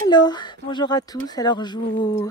Hello, bonjour à tous. Alors je vous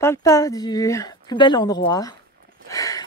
parle pas du plus bel endroit,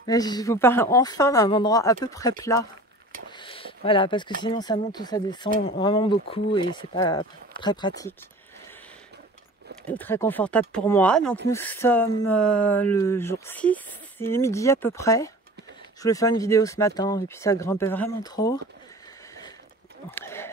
mais je vous parle enfin d'un endroit à peu près plat. Voilà, parce que sinon ça monte ou ça descend vraiment beaucoup et c'est pas très pratique et très confortable pour moi. Donc nous sommes le jour 6, il est midi à peu près. Je voulais faire une vidéo ce matin et puis ça grimpait vraiment trop.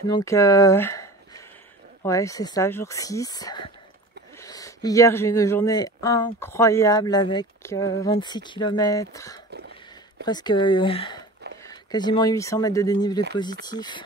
Donc ouais, c'est ça, jour 6. Hier, j'ai eu une journée incroyable avec 26 km, presque quasiment 800 mètres de dénivelé positif.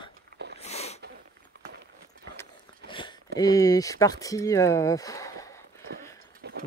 Et je suis partie,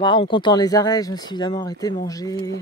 en comptant les arrêts, je me suis évidemment arrêtée manger,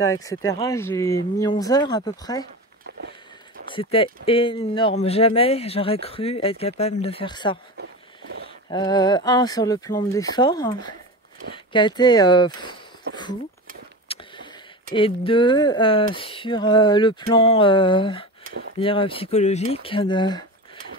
etc. J'ai mis 11 heures à peu près. C'était énorme. Jamais j'aurais cru être capable de faire ça. Un, sur le plan de l'effort, qui a été fou. Et deux, sur le plan psychologique,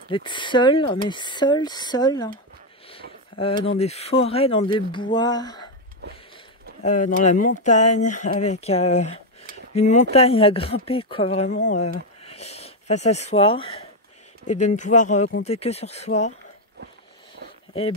d'être seule, mais seule, dans des forêts, dans des bois, dans la montagne, avec une montagne à grimper, quoi, vraiment face à soi, et de ne pouvoir compter que sur soi. Et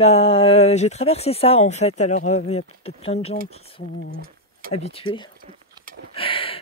j'ai traversé ça en fait. Alors il y a peut-être plein de gens qui sont habitués.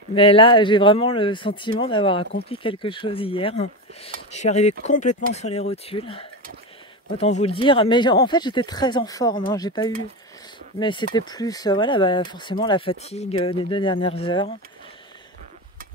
Mais là, j'ai vraiment le sentiment d'avoir accompli quelque chose hier. Je suis arrivée complètement sur les rotules, autant vous le dire. Mais en fait, j'étais très en forme. Hein. J'ai pas eu, mais c'était plus, forcément la fatigue des 2 dernières heures.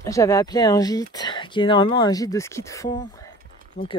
J'avais appelé un gîte, qui est normalement un gîte de ski de fond, donc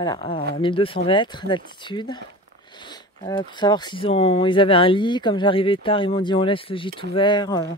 à 1200 mètres d'altitude. Pour savoir ils avaient un lit. Comme j'arrivais tard, ils m'ont dit on laisse le gîte ouvert.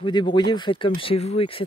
Vous débrouillez, vous faites comme chez vous, etc.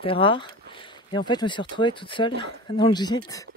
Et en fait, je me suis retrouvée toute seule dans le gîte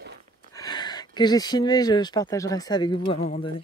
que j'ai filmé. Je partagerai ça avec vous à un moment donné.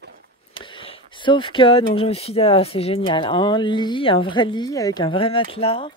Sauf que, donc je me suis dit, c'est génial. Un lit, un vrai lit avec un vrai matelas.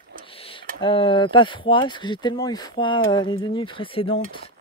Pas froid, parce que j'ai tellement eu froid les 2 nuits précédentes.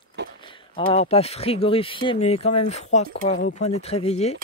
Alors, pas frigorifié, mais quand même froid, quoi, au point d'être réveillée.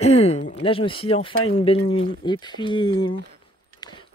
Là, je me suis dit, enfin, une belle nuit. Et puis...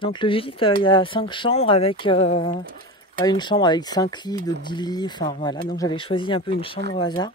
Donc le gîte, il y a 5 chambres avec une chambre avec 5 lits, d'autres 10 lits, enfin voilà. Donc j'avais choisi un peu une chambre au hasard.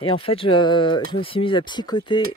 Et en fait, je me suis mise à psychoter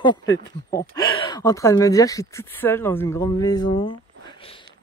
complètement, en train de me dire, je suis toute seule dans une grande maison,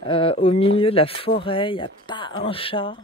au milieu de la forêt, il n'y a pas un chat.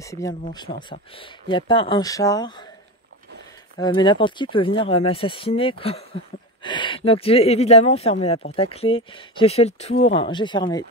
C'est bien le bon chemin ça. Il n'y a pas un chat, mais n'importe qui peut venir m'assassiner, quoi. Donc j'ai évidemment fermé la porte à clé, j'ai fait le tour, hein, j'ai fermé.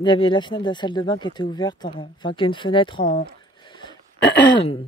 Il y avait la fenêtre de la salle de bain qui était ouverte, qui est une fenêtre en... je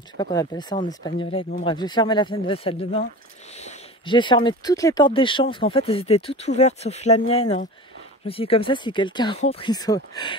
sais pas qu'on appelle ça en espagnolais. Bon bref, j'ai fermé la fenêtre de la salle de bain. J'ai fermé toutes les portes des chambres, parce qu'en fait elles étaient toutes ouvertes sauf la mienne. Hein. Je me suis dit comme ça, si quelqu'un rentre,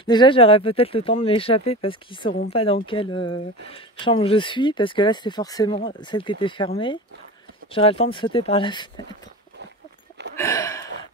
déjà j'aurais peut-être le temps de m'échapper parce qu'ils sauront pas dans quelle chambre je suis, parce que là c'était forcément celle qui était fermée. J'aurais le temps de sauter par la fenêtre.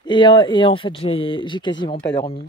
Et en fait, j'ai quasiment pas dormi.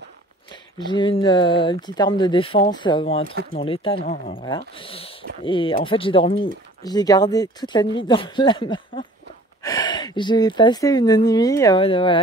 J'ai une petite arme de défense, un truc non létal, hein, voilà. Et en fait, j'ai gardé toute la nuit dans la main. J'ai passé une nuit,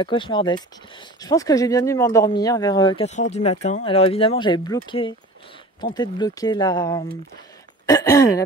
cauchemardesque. Je pense que j'ai bien dû m'endormir vers 4 heures du matin. Alors évidemment, j'avais tenté de bloquer la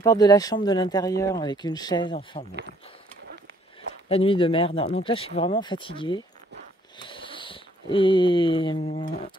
porte de la chambre de l'intérieur avec une chaise, enfin bon. La nuit de merde. Donc là, je suis vraiment fatiguée. Et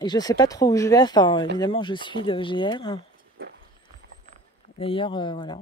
je sais pas trop où je vais. Enfin, évidemment, je suis le GR. D'ailleurs, voilà.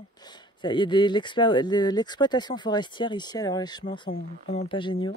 Il y a de l'exploitation forestière ici. Alors les chemins sont vraiment pas géniaux.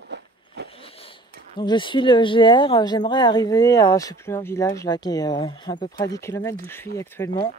Donc je suis le GR. J'aimerais arriver à, je sais plus, un village là qui est à peu près à 10 km d'où je suis actuellement.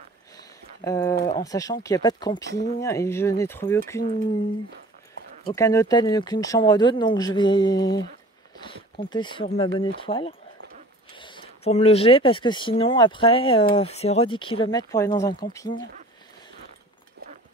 En sachant qu'il n'y a pas de camping et je n'ai trouvé aucun hôtel et aucune chambre d'hôte. Donc je vais compter sur ma bonne étoile pour me loger, parce que sinon après c'est 10 km pour aller dans un camping,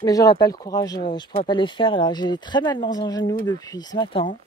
mais j'aurais pas le courage, je pourrais pas les faire là. J'ai très mal dans un genou depuis ce matin,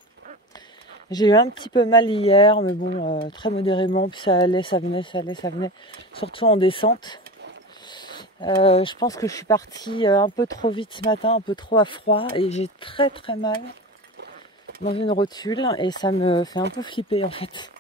j'ai eu un petit peu mal hier, mais bon, très modérément, puis ça allait, ça venait, surtout en descente. Je pense que je suis partie un peu trop vite ce matin, un peu trop à froid, et j'ai très très mal dans une rotule, et ça me fait un peu flipper en fait.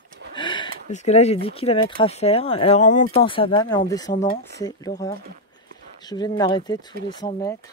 Parce que là j'ai 10 km à faire. Alors en montant ça va, mais en descendant c'est l'horreur. Je suis obligée de m'arrêter tous les 100 mètres.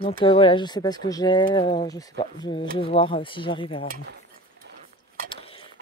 Donc voilà, je sais pas ce que j'ai, je sais pas. Je vais voir si j'arrive à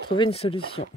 trouver une solution.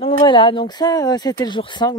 Donc voilà, donc ça c'était le jour 5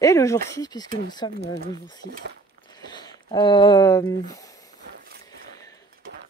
et le jour 6 puisque nous sommes le jour 6.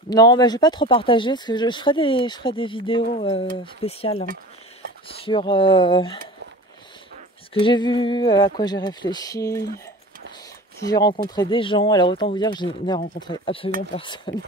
Non, je vais pas trop partager parce que je ferai des vidéos spéciales hein, sur ce que j'ai vu, à quoi j'ai réfléchi, si j'ai rencontré des gens. Alors autant vous dire que je n'ai rencontré absolument personne.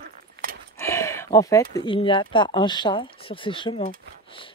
En fait, il n'y a pas un chat sur ces chemins.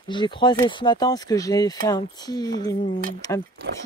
J'ai croisé ce matin parce que j'ai fait un petit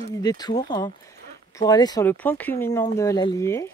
détour hein, pour aller sur le point culminant de l'Allier.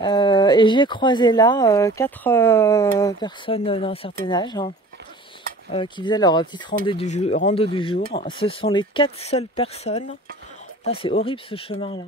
Et j'ai croisé là 4 personnes d'un certain âge hein, qui faisaient leur petite rando du jour. Ce sont les 4 seules personnes. Ah, c'est horrible ce chemin là.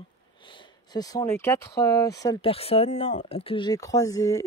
Ce sont les 4 seules personnes que j'ai croisées